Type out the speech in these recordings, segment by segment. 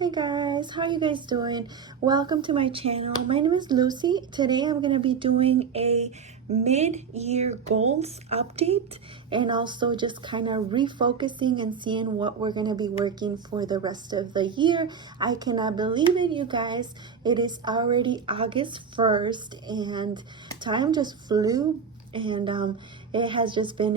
Hey guys, how you guys doing? Welcome to my channel. My name is Lucy. Today I'm going to be doing a mid-year goals update and also just kind of refocusing and seeing what we're going to be working for the rest of the year. I cannot believe it, you guys. It is already August 1st and time just flew, and it has just been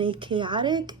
a chaotic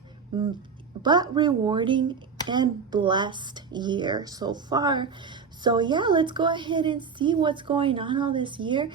but rewarding and blessed year so far. So yeah, let's go ahead and see what's going on all this year.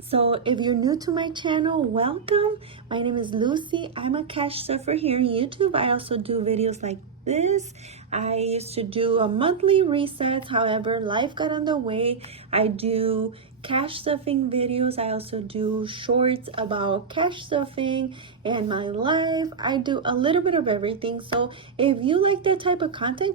So if you're new to my channel, welcome. My name is Lucy. I'm a cash surfer here on YouTube. I also do videos like this. I used to do a monthly resets, however life got on the way. I do cash stuffing videos. I also do shorts about cash stuffing and my life. I do a little bit of everything. So if you like that type of content,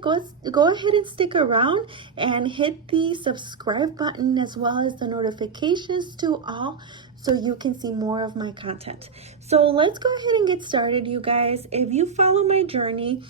go ahead and stick around and hit the subscribe button as well as the notifications to all so you can see more of my content. So let's go ahead and get started, you guys. If you follow my journey,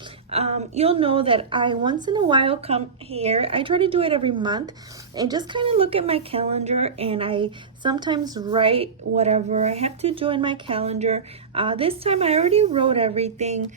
you'll know that I once in a while come here. I try to do it every month and just kind of look at my calendar, and I sometimes write whatever I have to do in my calendar. This time I already wrote everything.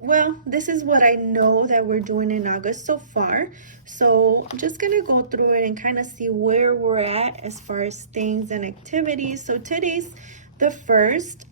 Well, this is what I know that we're doing in August so far. So I'm just gonna go through it and kind of see where we're at as far as things and activities. So today's the 1st.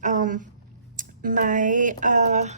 My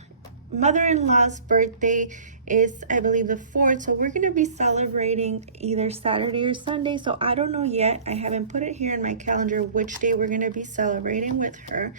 mother-in-law's birthday is, I believe, the 4th, so we're gonna be celebrating either Saturday or Sunday. So I don't know yet. I haven't put it here in my calendar which day we're gonna be celebrating with her.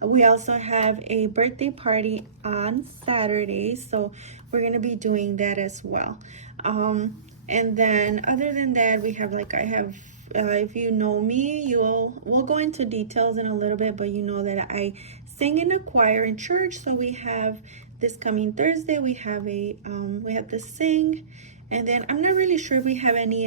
We also have a birthday party on Saturday, so we're gonna be doing that as well. And then other than that, we have, like, I have, if you know me, we'll go into details in a little bit, but you know that I sing in a choir in church. So we have this coming Thursday, we have the sing, and then I'm not really sure we have any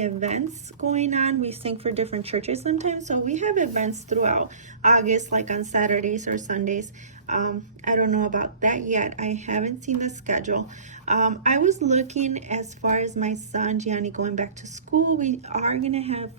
events going on. We sing for different churches sometimes, so we have events throughout August, like on Saturdays or Sundays. I don't know about that yet. I haven't seen the schedule. I was looking as far as my son Gianni going back to school. We are gonna have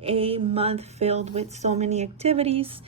a month filled with so many activities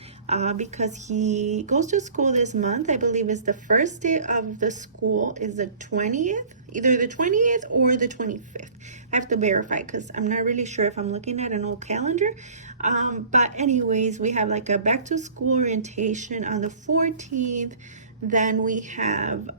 because he goes to school this month. I believe is the first day of the school is the 20th, either the 20th or the 25th. I have to verify because I'm not really sure if I'm looking at an old calendar. But anyways, we have like a back to school orientation on the 14th. Then we have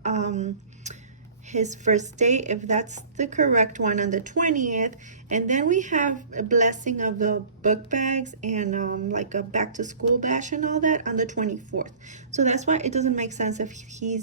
his first day, if that's the correct one, on the 20th, and then we have a blessing of the book bags and like a back to school bash and all that on the 24th. So that's why it doesn't make sense if he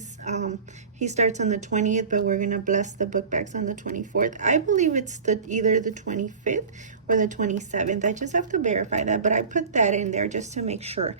starts on the 20th, but we're gonna bless the book bags on the 24th. I believe it's either the 25th or the 27th. I just have to verify that, but I put that in there just to make sure.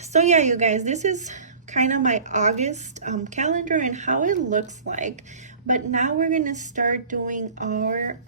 So yeah, you guys, this is kind of my August calendar and how it looks like. But now we're gonna start doing our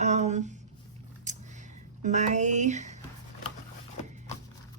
my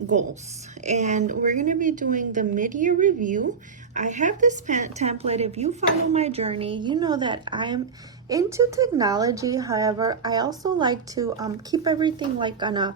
goals, and we're gonna be doing the mid-year review. I have this template. If you follow my journey, you know that I'm into technology. However, I also like to keep everything like on a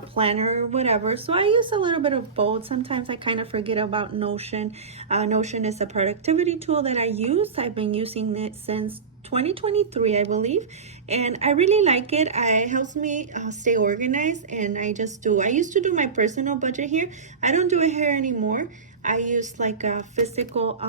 planner or whatever. So I use a little bit of both. Sometimes I kind of forget about Notion. Notion is a productivity tool that I use. I've been using it since 2023, I believe, and I really like it. It helps me stay organized, and I used to do my personal budget here. I don't do it here anymore. I use like a physical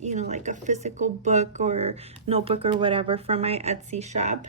like a physical book or notebook or whatever from my Etsy shop.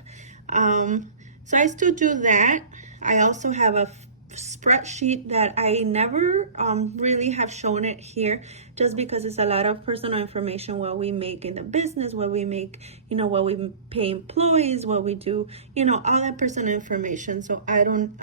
So I still do that. I also have a spreadsheet that I never really have shown it here, just because it's a lot of personal information, what we make in the business, what we make, what we pay employees, what we do, all that personal information. So I don't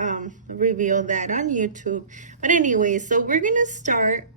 reveal that on YouTube. But anyway, so we're gonna start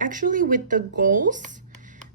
actually with the goals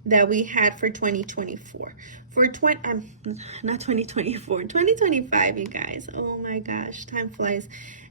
that we had for 2024. For 2025, you guys. Oh my gosh, time flies.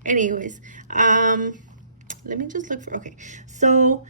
Anyways, let me just look for, okay. So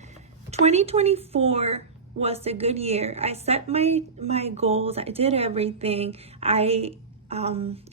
2024 was a good year. I set my goals. I did everything. I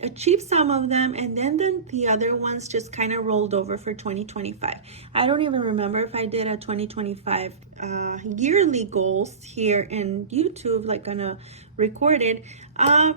achieved some of them, and then the other ones just kind of rolled over for 2025. I don't even remember if I did a 2025 yearly goals here in YouTube, like gonna record it,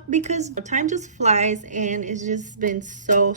because time just flies and it's just been so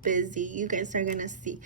busy. You guys are gonna see.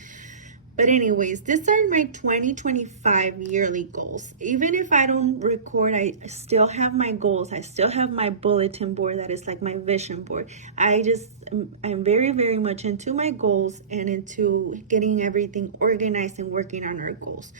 But anyways, these are my 2025 yearly goals. Even if I don't record, I still have my goals. I still have my bulletin board that is like my vision board. I'm very much into my goals and into getting everything organized and working on our goals.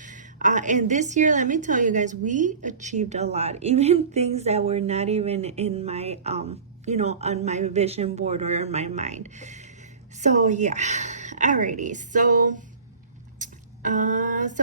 And this year, let me tell you guys, we achieved a lot, even things that were not even in my, on my vision board or in my mind. So yeah, alrighty. So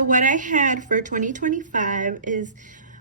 what I had for 2025 is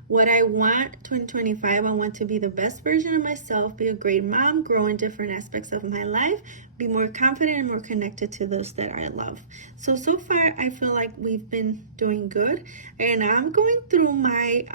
what I want 2025. I want to be the best version of myself, be a great mom, grow in different aspects of my life, be more confident and more connected to those that I love. So far, I feel like we've been doing good. And I'm going through my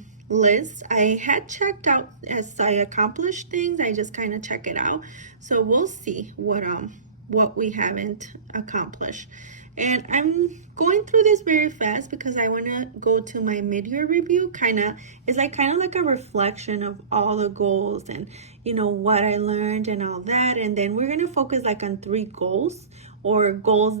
list. I had checked out as I accomplished things. I just kind of check it out. So we'll see what we haven't accomplished. And I'm going through this very fast because I want to go to my mid-year review. It's kind of like a reflection of all the goals and what I learned and all that. And then we're going to focus like on 3 goals or goals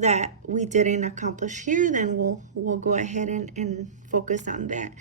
that we didn't accomplish here. Then we'll go ahead and focus on that.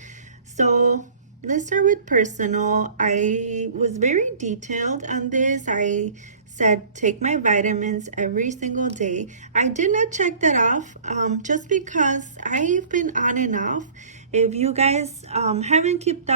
So let's start with personal. I was very detailed on this. I said take my vitamins every single day. I did not check that off just because I've been on and off. If you guys haven't kept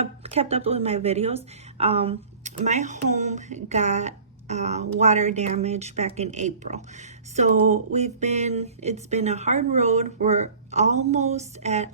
up with my videos, my home got water damage back in April. So it's been a hard road. We're almost at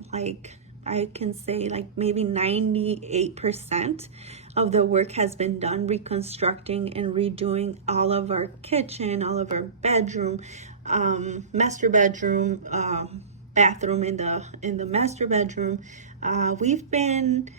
I can say maybe 98% of the work has been done, reconstructing and redoing all of our kitchen, all of our bedroom, master bedroom, bathroom in the master bedroom. We've been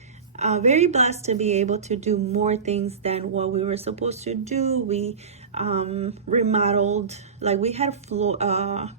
very blessed to be able to do more things than what we were supposed to do. We remodeled, we had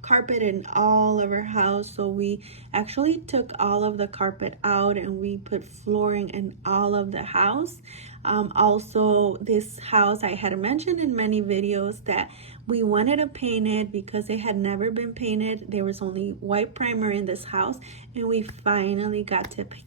carpet in all of our house, so we actually took all of the carpet out and we put flooring in all of the house. Also, this house, I had mentioned in many videos that we wanted to paint it because it had never been painted. There was only white primer in this house, and we finally got to paint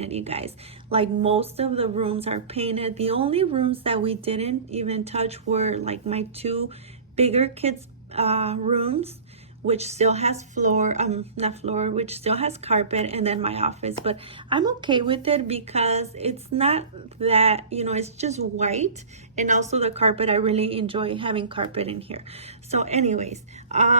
it, you guys. Most of the rooms are painted. The only rooms that we didn't even touch were my 2 bigger kids rooms, which still has which still has carpet, and then my office. But I'm okay with it because it's not that, it's just white, and also the carpet, I really enjoy having carpet in here. So anyways,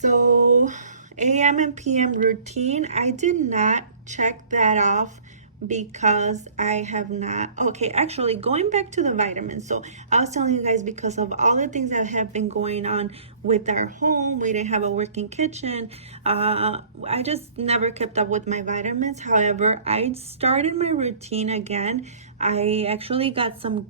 so AM and PM routine, I did not check that off because I have not. Okay, actually, going back to the vitamins. So I was telling you guys, because of all the things that have been going on with our home, we didn't have a working kitchen. I just never kept up with my vitamins. However, I started my routine again. I actually got some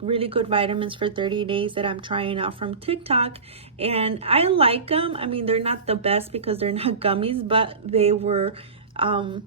really good vitamins for 30 days that I'm trying out from TikTok, and I like them. I mean, they're not the best because they're not gummies, but they were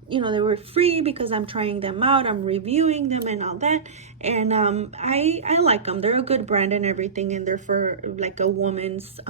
they were free because I'm trying them out, I'm reviewing them and all that, and I like them. They're a good brand and everything, and they're for a woman's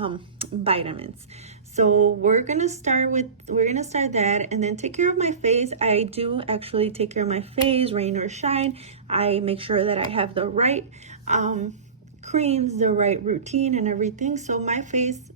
vitamins. So we're gonna start that, and then take care of my face. I do actually take care of my face, rain or shine. I make sure that I have the right creams, the right routine and everything, so my face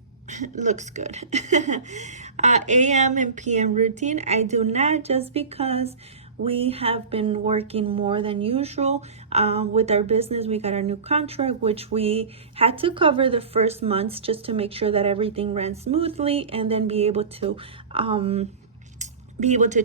looks good. AM and PM routine, I do not, just because we have been working more than usual with our business. We got our new contract, which we had to cover the first months just to make sure that everything ran smoothly, and then be able to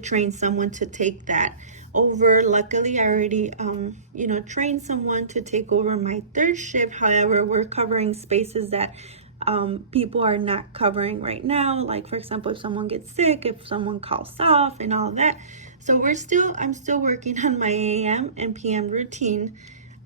train someone to take that over. Luckily, I already trained someone to take over my 3rd shift. However, we're covering spaces that people are not covering right now, for example, if someone gets sick, if someone calls off and all that. So I'm still working on my AM and PM routine.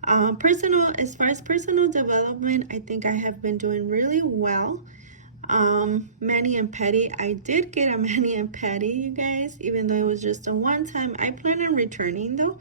As far as personal development, I think I have been doing really well. Mani and Petty, I did get a Mani and Petty, you guys, even though it was just a one time. I plan on returning though.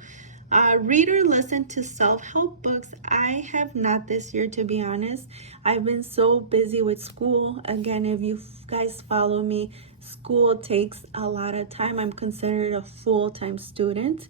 Read or listen to self-help books. I have not this year, to be honest. I've been so busy with school. Again, if you guys follow me, school takes a lot of time. I'm considered a full-time student.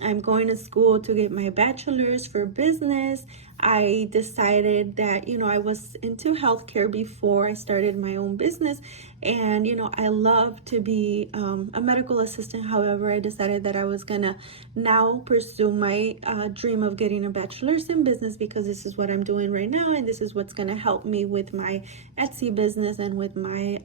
I'm going to school to get my bachelor's for business. I decided that, I was into healthcare before I started my own business. And, I love to be a medical assistant. However, I decided that I was going to now pursue my dream of getting a bachelor's in business, because this is what I'm doing right now. And this is what's going to help me with my Etsy business and with my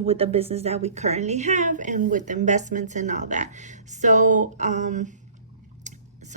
with the business that we currently have and with investments and all that. So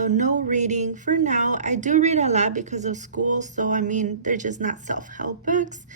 no reading for now. I do read a lot because of school, so I mean, they're just not self-help books.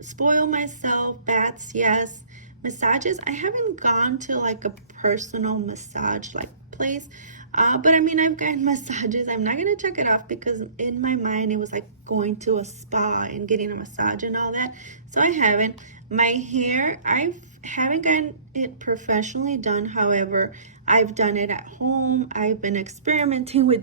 Spoil myself, baths, yes. Massages, I haven't gone to like a personal massage like place, but I mean, I've gotten massages. I'm not gonna check it off because in my mind it was like going to a spa and getting a massage and all that, so I haven't. My hair, I haven't gotten it professionally done. However, I've done it at home. I've been experimenting with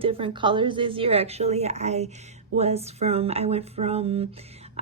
different colors this year. Actually, I went from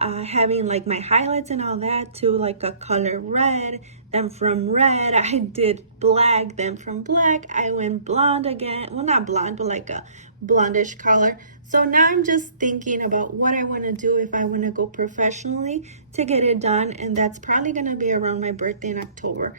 having like my highlights and all that to like a color red. Then from red I did black. Then from black I went blonde again. Well, not blonde, but like a blondish color. So now I'm just thinking about what I want to do if I want to go professionally to get it done, and that's probably going to be around my birthday in October.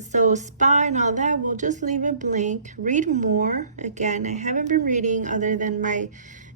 So spa and all that, we'll just leave it blank. Read more. Again, I haven't been reading other than my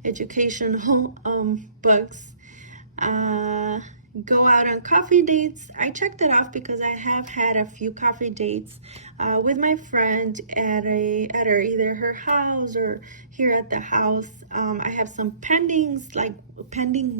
educational books. Go out on coffee dates. I checked it off because I have had a few coffee dates with my friend at either her house or here at the house. I have some pending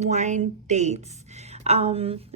wine dates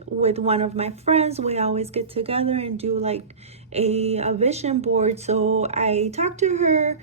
with one of my friends. We always get together and do like a vision board. So I talked to her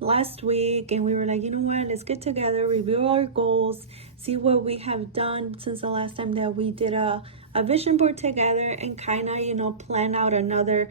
last week, and we were like, you know what, let's get together, review our goals, see what we have done since the last time that we did a vision board together, and kind of plan out another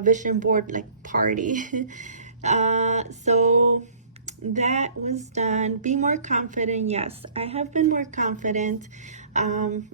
vision board like party. So that was done. Be more confident. Yes, I have been more confident.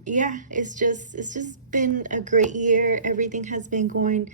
It's just been a great year. Everything has been going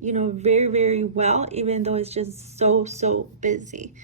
very, very well, even though it's just so busy.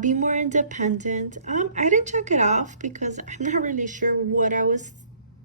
Be more independent. I didn't check it off because I'm not really sure what I was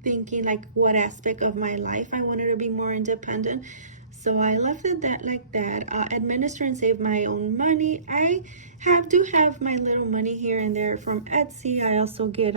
thinking, like what aspect of my life I wanted to be more independent. So I left it like that. Administer and save my own money. I do have my little money here and there from Etsy. I also get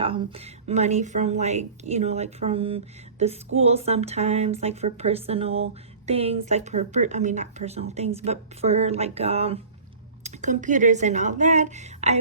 money from like from the school sometimes, like for personal things, like not personal things, but for like computers and all that. I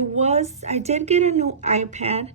did get a new iPad.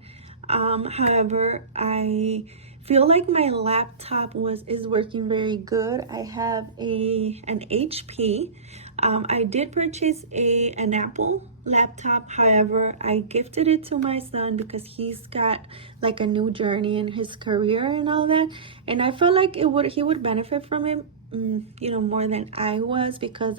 However, I feel like my laptop is working very good. I have an HP. I did purchase an Apple laptop. However, I gifted it to my son because he's got like a new journey in his career and all that, and I felt like he would benefit from it more than I was, because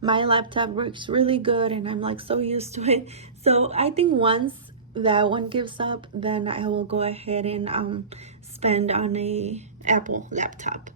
my laptop works really good and I'm like so used to it. So I think once that one gives up, then I will go ahead and spend on a Apple laptop.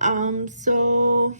So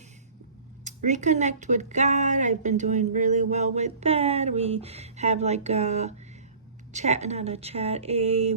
reconnect with God. I've been doing really well with that. We have like a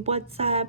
WhatsApp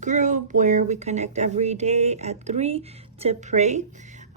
group where we connect every day at 3 to pray.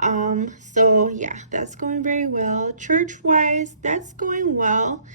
So yeah, that's going very well. Church wise, that's going well.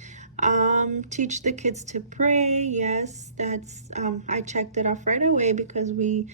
Teach the kids to pray. Yes, that's I checked it off right away because we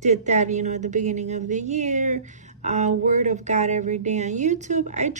did that at the beginning of the year. Word of God every day on YouTube. I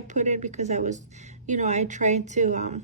put it because I tried to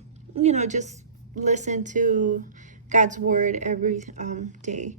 just listen to God's word every day.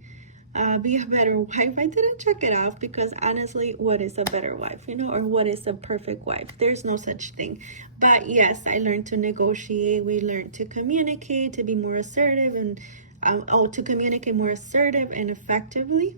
Be a better wife. I didn't check it off because honestly, what is a better wife, or what is a perfect wife? There's no such thing. But yes, I learned to negotiate. We learned to communicate, to be more assertive, and to communicate more assertive and effectively.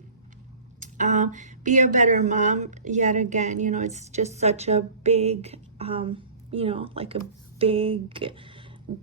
Be a better mom. Yet again, it's just such a big, like a big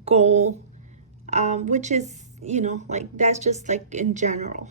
goal, which is, like that's just like in general,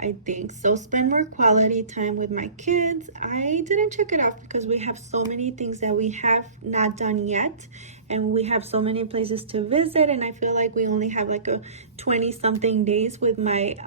I think. So spend more quality time with my kids. I didn't check it off because we have so many things that we have not done yet, and we have so many places to visit, and I feel like we only have like a 20 something days with my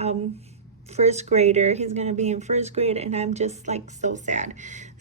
first grader. He's gonna be in first grade, and I'm just like so sad.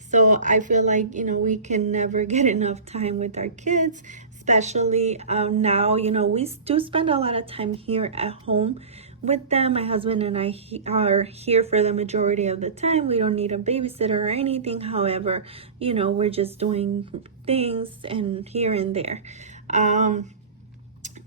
So I feel like we can never get enough time with our kids, especially now. We do spend a lot of time here at home with them. My husband and I are here for the majority of the time. We don't need a babysitter or anything. However, we're just doing things and here and there.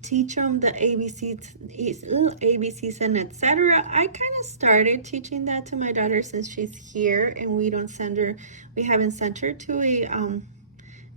Teach them the ABCs and etc. I kind of started teaching that to my daughter since she's here, and we haven't sent her to a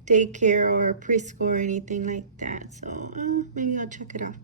daycare or preschool or anything like that. So maybe I'll check it off.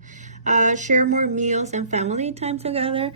Share more meals and family time together.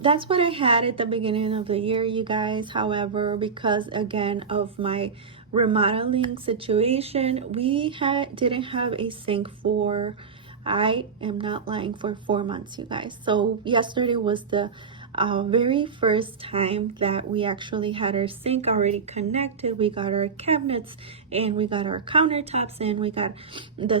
That's what I had at the beginning of the year, you guys. However, because again of my remodeling situation, we didn't have a sink for, I am not lying, for 4 months, you guys. So yesterday was the very first time that we actually had our sink already connected. We got our cabinets and we got our countertops and we got the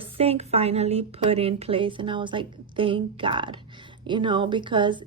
sink finally put in place, and I was like, thank God, because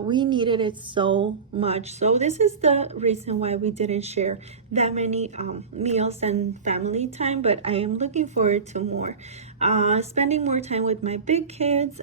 we needed it so much. So this is the reason why we didn't share that many meals and family time, but I am looking forward to more spending more time with my big kids.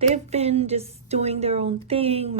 They've been just doing their own thing.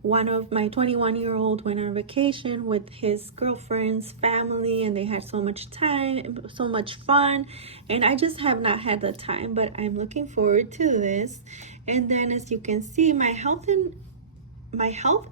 One of my 21-year-old went on vacation with his girlfriend's family, and they had so much time, so much fun, and I just have not had the time, but I'm looking forward to this. And then, as you can see, my health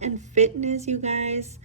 and fitness, you guys,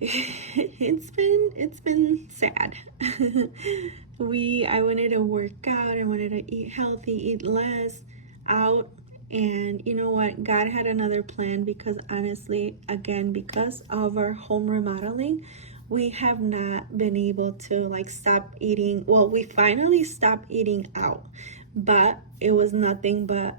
it's been sad. I wanted to work out, I wanted to eat healthy, eat less out, and you know what, God had another plan, because honestly, again, because of our home remodeling, we have not been able to like stop eating. Well, we finally stopped eating out, but it was nothing but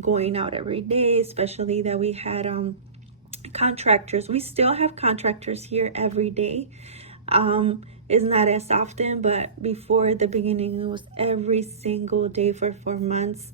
going out every day, especially that we had contractors. We still have contractors here every day. It's not as often, but before the beginning, it was every single day for 4 months.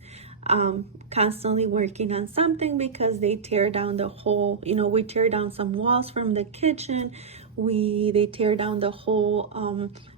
Constantly working on something, because they tear down the whole, we tear down some walls from the kitchen. They tear down the whole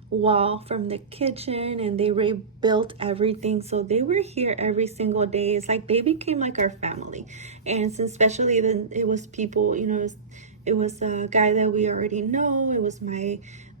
wall from the kitchen, and they rebuilt everything. So they were here every single day. It's like they became like our family. And especially then it was people, it was a guy that we already know.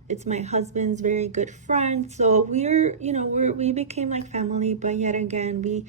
It's my husband's very good friend. So we became like family. But yet again, we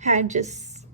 had it's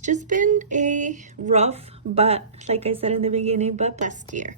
just been a rough, but like I said in the beginning, but blessed year.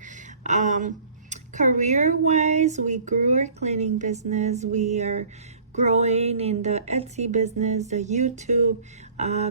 Career wise, we grew our cleaning business. We are growing in the Etsy business, the YouTube,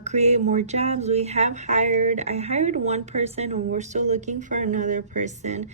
create more jobs. I hired one person, and we're still looking for another person.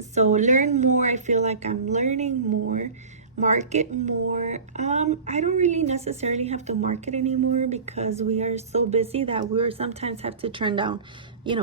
So learn more. I feel like I'm learning more. Market more. I don't really necessarily have to market anymore, because we are so busy that we sometimes have to turn down,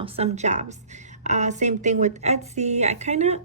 some jobs. Same thing with Etsy. I kind of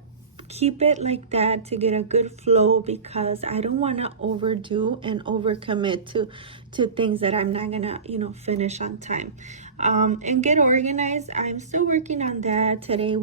keep it like that to get a good flow, because I don't want to overdo and overcommit to things that I'm not gonna finish on time. And get organized. I'm still working on that. Today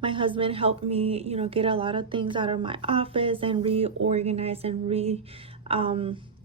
my husband helped me get a lot of things out of my office and reorganize and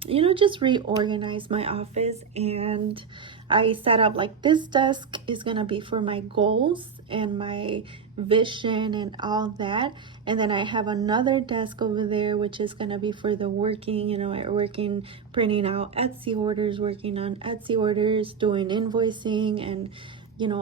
just reorganize my office. And I set up like this desk is gonna be for my goals and my vision and all that. And then I have another desk over there, which is gonna be for the working, working, printing out Etsy orders, working on Etsy orders, doing invoicing, and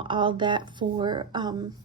all that for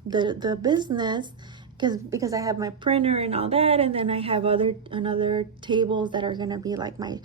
the business. Because I have my printer and all that, and then I have another tables that are gonna be like my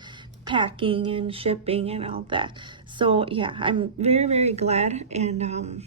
packing and shipping and all that. So yeah, I'm very, very glad and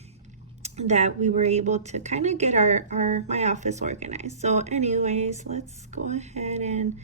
that we were able to kind of get my office organized. So anyways, let's go ahead and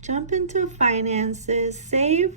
jump into finances.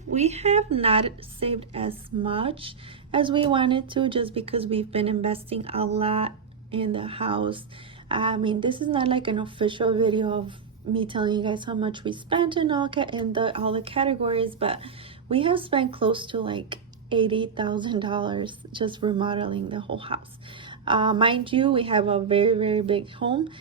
We have not saved as much as we wanted to, just because we've been investing a lot in the house. I mean, this is not like an official video of me telling you guys how much we spent in all the categories, but we have spent close to like $80,000 just remodeling the whole house. Mind you, we have a very, very big home,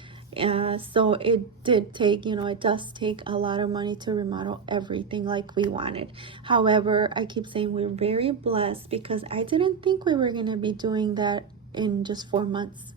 so it does take a lot of money to remodel everything like we wanted. However, I keep saying we're very blessed, because I didn't think we were gonna be doing that in just 4 months.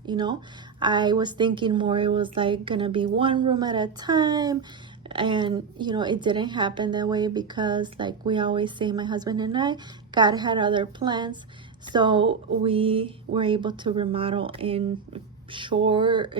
I was thinking more it was like gonna be one room at a time, and it didn't happen that way, because like we always say, my husband and I, God had other plans. So we were able to remodel in 4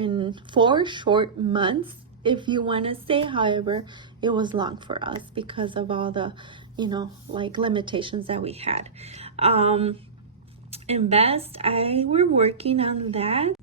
short months, if you want to say. However, it was long for us because of all the like limitations that we had. Invest, we're working on that.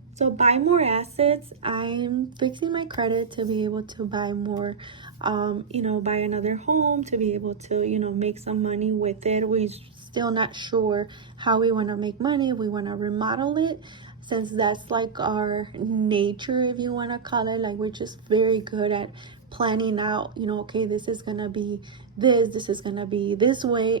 So buy more assets. I'm fixing my credit to be able to buy more, buy another home, to be able to, make some money with it. We're still not sure how we want to make money. We want to remodel it, since that's like our nature, if you want to call it. Like, we're just very good at planning out, okay, this is going to be this is going to be this way.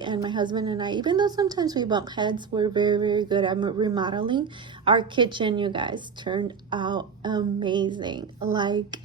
And my husband and I, even though sometimes we bump heads, we're very, very good at remodeling. Our kitchen, you guys, turned out amazing. Like,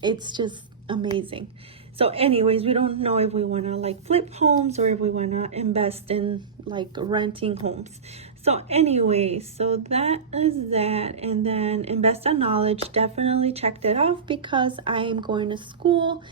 it's just amazing. So anyways, we don't know if we want to like flip homes or if we want to invest in like renting homes. So anyways, so that is that. And then invest in knowledge. Definitely checked it off, because I am going to school.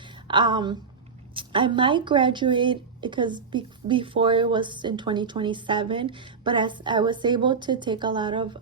I might graduate, because before it was in 2027, but as I was able to take a lot of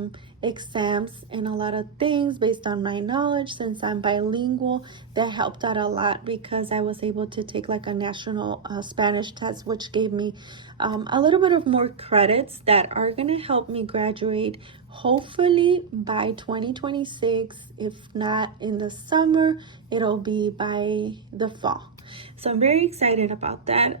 exams and a lot of things based on my knowledge, since I'm bilingual, that helped out a lot, because I was able to take like a national Spanish test, which gave me a little bit of more credits that are going to help me graduate hopefully by 2026. If not in the summer, it'll be by the fall. So I'm very excited about that.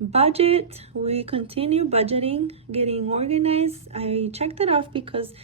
Budget, we continue budgeting, getting organized. I checked it off, because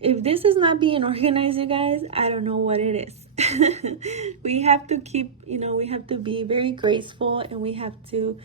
if this is not being organized, you guys, I don't know what it is. We have to keep, we have to be very graceful, and we have to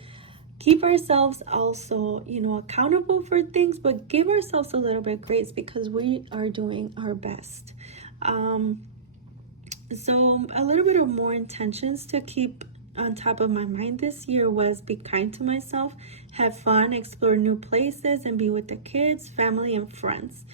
keep ourselves also, accountable for things, but give ourselves a little bit grace, because we are doing our best. So a little bit of more intentions to keep on top of my mind this year was be kind to myself, have fun, explore new places, and be with the kids, family, and friends.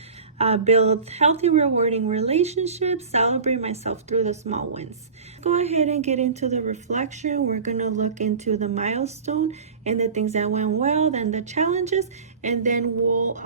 Build healthy, rewarding relationships, celebrate myself through the small wins. Go ahead and get into the reflection. We're going to look into the milestone and the things that went well, then the challenges, and then we'll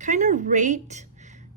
kind of rate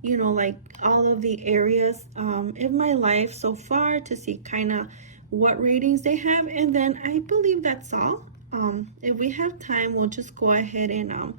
like all of the areas in my life so far, to see kind of what ratings they have. And then I believe that's all. If we have time, we'll just go ahead and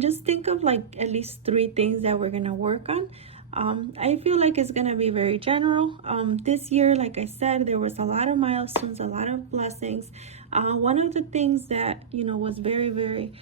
just think of like at least 3 things that we're gonna work on. I feel like it's gonna be very general. This year, like I said, there was a lot of milestones, a lot of blessings. One of the things that was very, very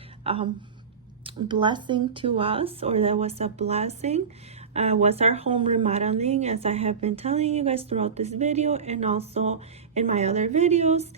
blessing to us, or that was a blessing, was our home remodeling, as I have been telling you guys throughout this video and also in my other videos.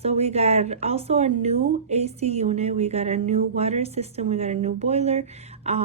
So we got also a new AC unit, we got a new water system, we got a new boiler.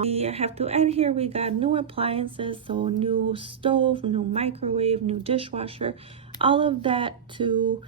We have to add here, we got new appliances, so new stove, new microwave, new dishwasher, all of that to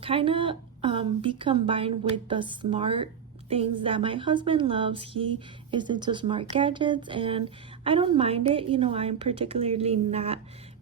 kind of be combined with the smart things that my husband loves. He is into smart gadgets, and I don't mind it. You know, I'm particularly not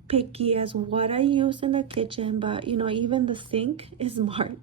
picky as what I use in the kitchen, but you know, even the sink is smart.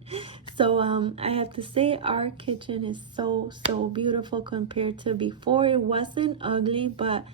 So I have to say our kitchen is so beautiful compared to before. It wasn't ugly, but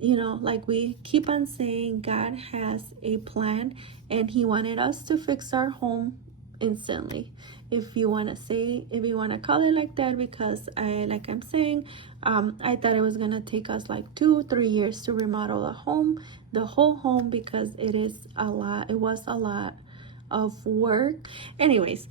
you know, like we keep on saying, God has a plan, and he wanted us to fix our home instantly, if you want to say, if you want to call it like that, because I'm saying, I thought it was gonna take us like 2-3 years to remodel the whole home, because it is a lot. It was a lot of work. Anyways,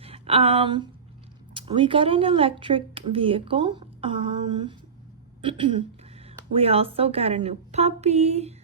we got an electric vehicle. We also got a new puppy.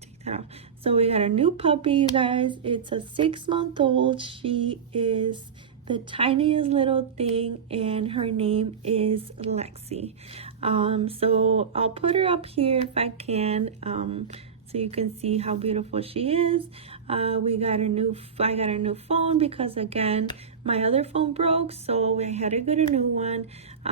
Take that off. So we got a new puppy, you guys. It's a 6-month-old. She is the tiniest little thing, and her name is Lexi. So I'll put her up here if I can, so you can see how beautiful she is. I got a new phone, because again, my other phone broke, so I had to get a new one.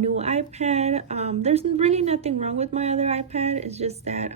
New iPad. There's really nothing wrong with my other iPad. It's just that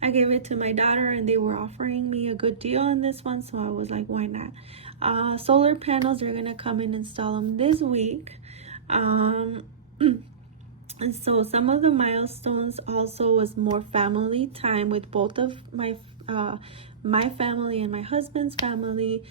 I gave it to my daughter, and they were offering me a good deal on this one, so I was like, why not? Solar panels, they're gonna come and install them this week. And so some of the milestones also was more family time with both of my family and my husband's family.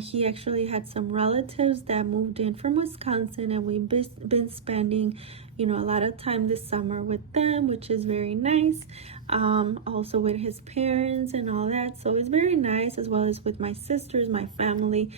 He actually had some relatives that moved in from Wisconsin, and we've been spending, you know, a lot of time this summer with them, which is very nice. Also with his parents and all that, so it's very nice, as well as with my sisters, my family.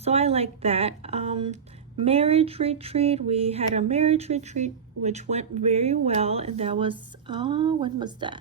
So I like that. Marriage retreat, we had a marriage retreat which went very well, and that was when was that?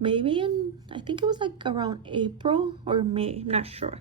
Maybe I think it was like around April or May, I'm not sure.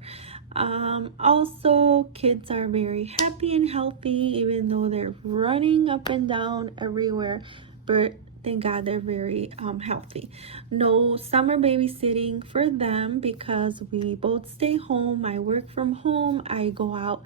Also, kids are very happy and healthy, even though they're running up and down everywhere, but thank God they're very healthy. No summer babysitting for them, because we both stay home. I work from home. I go out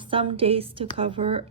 some days to cover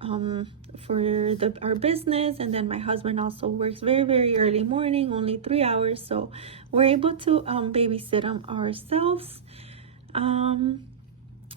for our business, and then my husband also works very early morning, only 3 hours, so we're able to babysit them ourselves.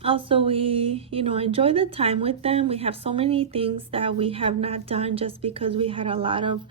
Also, we, you know, enjoy the time with them. We have so many things that we have not done, just because we had a lot of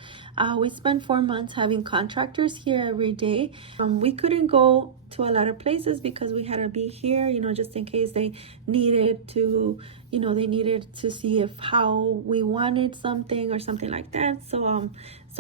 we spent 4 months having contractors here every day. We couldn't go to a lot of places because we had to be here, you know, just in case they needed to, you know, they needed to see if how we wanted something or something like that. So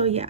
yeah.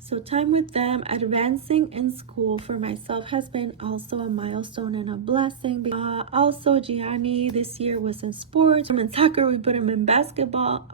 So time with them, advancing in school for myself has been also a milestone and a blessing. Also, Gianni this year was in sports. In soccer, we put him in basketball.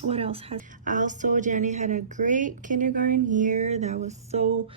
What else has? Also, Gianni had a great kindergarten year. That was so,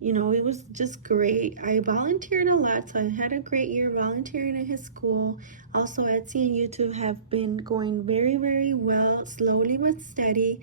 you know, it was just great. I volunteered a lot, so I had a great year volunteering at his school. Also, Etsy and YouTube have been going very well, slowly but steady.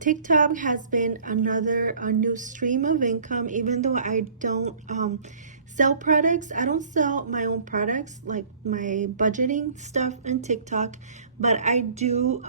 TikTok has been a new stream of income, even though I don't sell products. I don't sell my own products, like my budgeting stuff in TikTok, but I do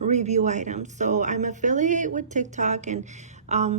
review items. So I'm affiliated with TikTok, and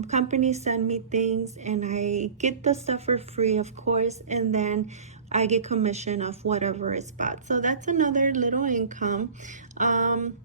companies send me things, and I get the stuff for free, of course, and then I get commission of whatever is bought. So that's another little income.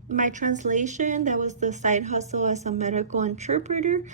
My translation, that was the side hustle as a medical interpreter.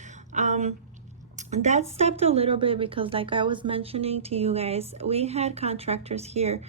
That stopped a little bit because, like I was mentioning to you guys, we had contractors here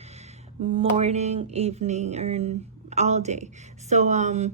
morning, evening, and all day. So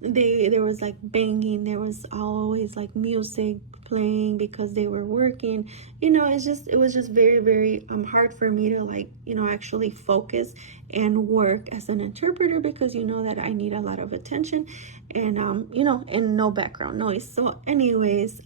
there was like banging, there was always like music playing because they were working, you know. It was just very hard for me to, like, you know, actually focus and work as an interpreter, because you know that I need a lot of attention and you know, and no background noise. So anyways,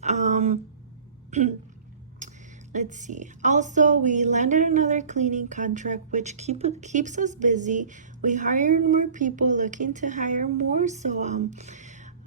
let's see. Also, we landed another cleaning contract, which keeps us busy. We hired more people, looking to hire more. So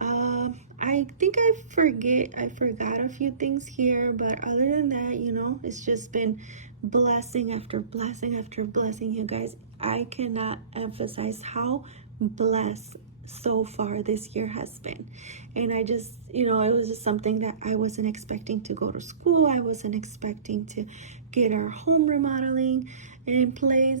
I think I forgot a few things here, but other than that, it's just been blessing after blessing after blessing, you guys. I cannot emphasize how blessed so far this year has been. And I just, it was just something that I wasn't expecting to go to school. I wasn't expecting to get our home remodeling in place.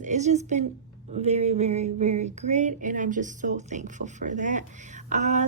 It's just been very, very, very great, and I'm just so thankful for that.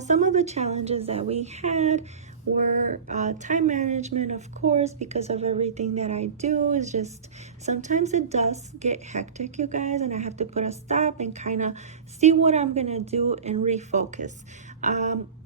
Some of the challenges that we had were time management, of course, because of everything that I do. Is just sometimes it does get hectic, you guys, and I have to put a stop and kind of see what I'm gonna do and refocus.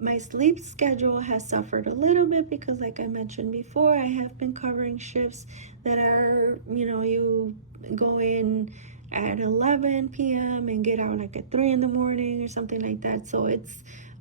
My sleep schedule has suffered a little bit because, like I mentioned before, I have been covering shifts that are, you go in at 11 p.m. and get out like at 3 in the morning or something like that. So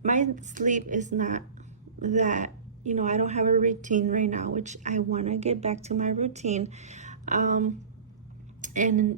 my sleep is not that, I don't have a routine right now, which I want to get back to my routine, and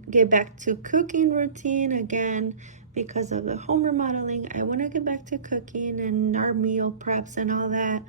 get back to cooking routine again. Because of the home remodeling, I want to get back to cooking and our meal preps and all that.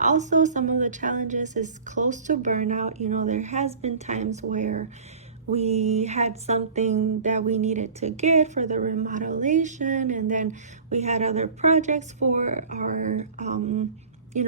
Also, some of the challenges is close to burnout. There has been times where we had something that we needed to get for the remodelation, and then we had other projects for our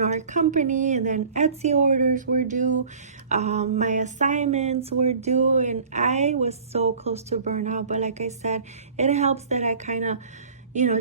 our company, and then Etsy orders were due, my assignments were due, and I was so close to burnout. But like I said, it helps that I kind of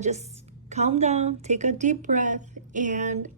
just calm down, take a deep breath, and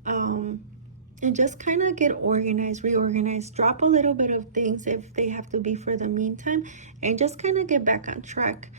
just kind of get organized, reorganized, drop a little bit of things if they have to be for the meantime, and just kind of get back on track.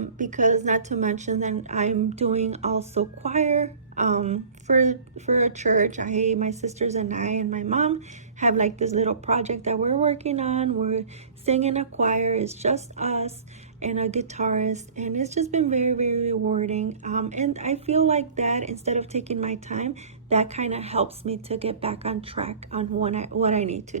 Because not to mention that I'm doing also choir for a church. My sisters and I and my mom have like this little project that we're working on. We're singing a choir. It's just us and a guitarist, and it's just been very, very rewarding. And I feel like that instead of taking my time, that kind of helps me to get back on track on what I need to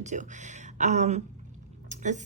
do.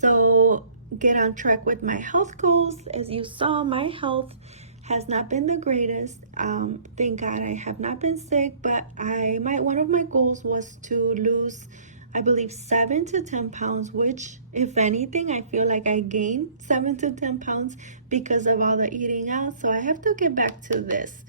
So get on track with my health goals. As you saw, my health has not been the greatest. Thank God I have not been sick, but one of my goals was to lose, I believe, 7 to 10 pounds, which, if anything, I feel like I gained 7 to 10 pounds because of all the eating out. So I have to get back to this.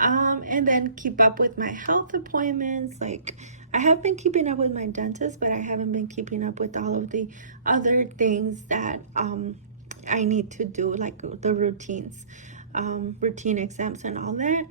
And then keep up with my health appointments. Like, I have been keeping up with my dentist, but I haven't been keeping up with all of the other things that I need to do, like the routines, routine exams and all that.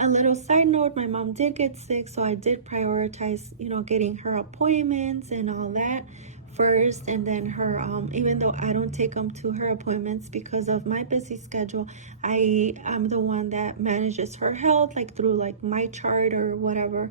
A little side note, my mom did get sick, so I did prioritize, getting her appointments and all that first, and then her, even though I don't take them to her appointments because of my busy schedule, I am the one that manages her health, like through like my chart or whatever.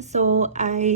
So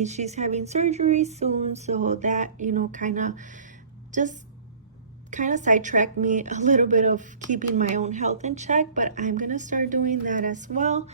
she's having surgery soon, so that kind of sidetracked me a little bit of keeping my own health in check, but I'm gonna start doing that as well.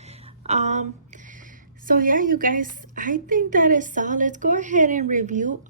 So yeah, you guys, I think that is all. Let's go ahead and review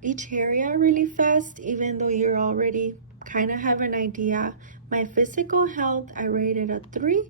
each area really fast, even though you're already kind of have an idea. My physical health, I rated a 3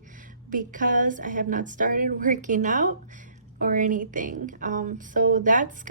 because I have not started working out or anything. So that's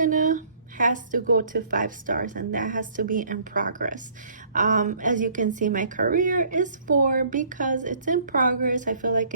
has to go to 5 stars, and that has to be in progress. As you can see, my career is 4 because it's in progress. I feel like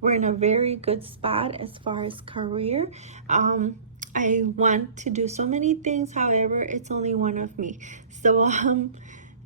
we're in a very good spot as far as career. I want to do so many things, however, it's only one of me. So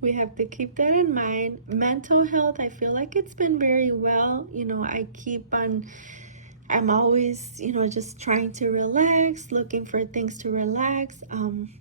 we have to keep that in mind. Mental health, I feel like it's been very well. I'm always, just trying to relax, looking for things to relax.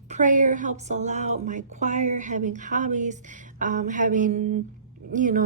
Prayer helps a lot. My choir, having hobbies, having,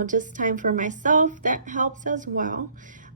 just time for myself, that helps as well.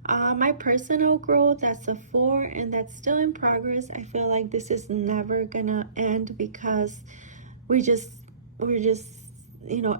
My personal growth, that's a 4, and that's still in progress. I feel like this is never gonna end because we're just,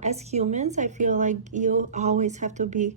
as humans, I feel like you always have to be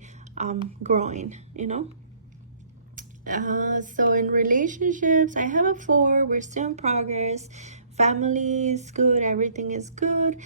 growing, So in relationships, I have a 4. We're still in progress. Family is good. Everything is good.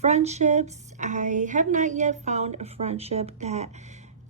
Friendships, I have not yet found a friendship that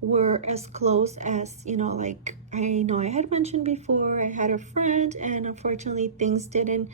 were as close as, you know, like I know I had mentioned before, I had a friend and unfortunately things didn't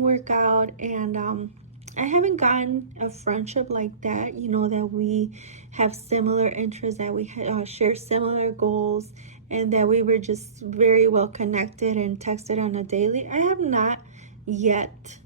work out. And I haven't gotten a friendship like that, you know, that we have similar interests, that we share similar goals, and that we were just very well connected and texted on a daily. I have not yet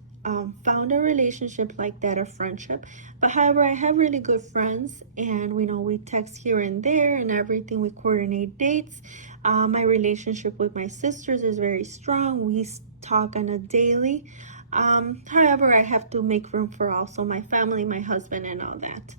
found a relationship like that, a friendship. But however, I have really good friends, and we know we text here and there and everything. We coordinate dates. My relationship with my sisters is very strong. We talk on a daily. However, I have to make room for also my family, my husband, and all that.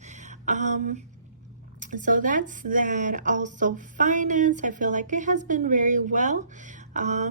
So that's that. Also, finance, I feel like it has been very well.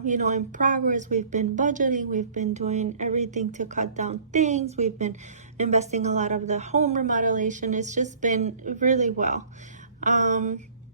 You know, in progress. We've been budgeting, we've been doing everything to cut down things, we've been investing a lot of the home remodelation. It's just been really well.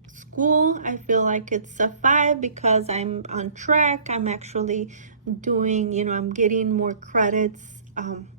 School, I feel like it's a 5 because I'm on track. I'm actually doing, you know, I'm getting more credits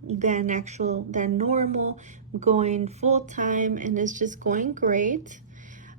than normal, going full time, and it's just going great.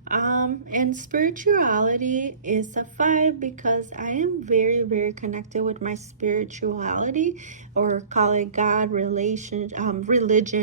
And spirituality is a 5 because I am very, very connected with my spirituality, or call it God, religion,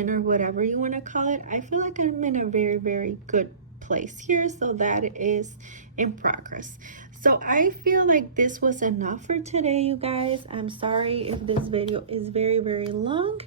or whatever you want to call it. I feel like I'm in a very, very good place here, so that is in progress. So I feel like this was enough for today, you guys. I'm sorry if this video is very, very long.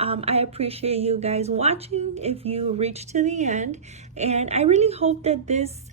I appreciate you guys watching if you reached to the end, and I really hope that this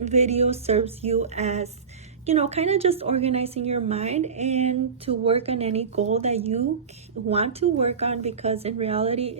video serves you as, you know, kind of just organizing your mind and to work on any goal that you want to work on, because in reality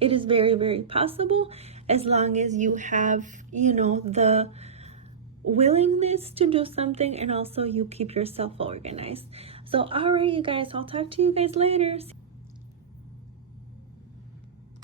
it is very, very possible, as long as you have, you know, the willingness to do something, and also you keep yourself organized. So all right, you guys, I'll talk to you guys later.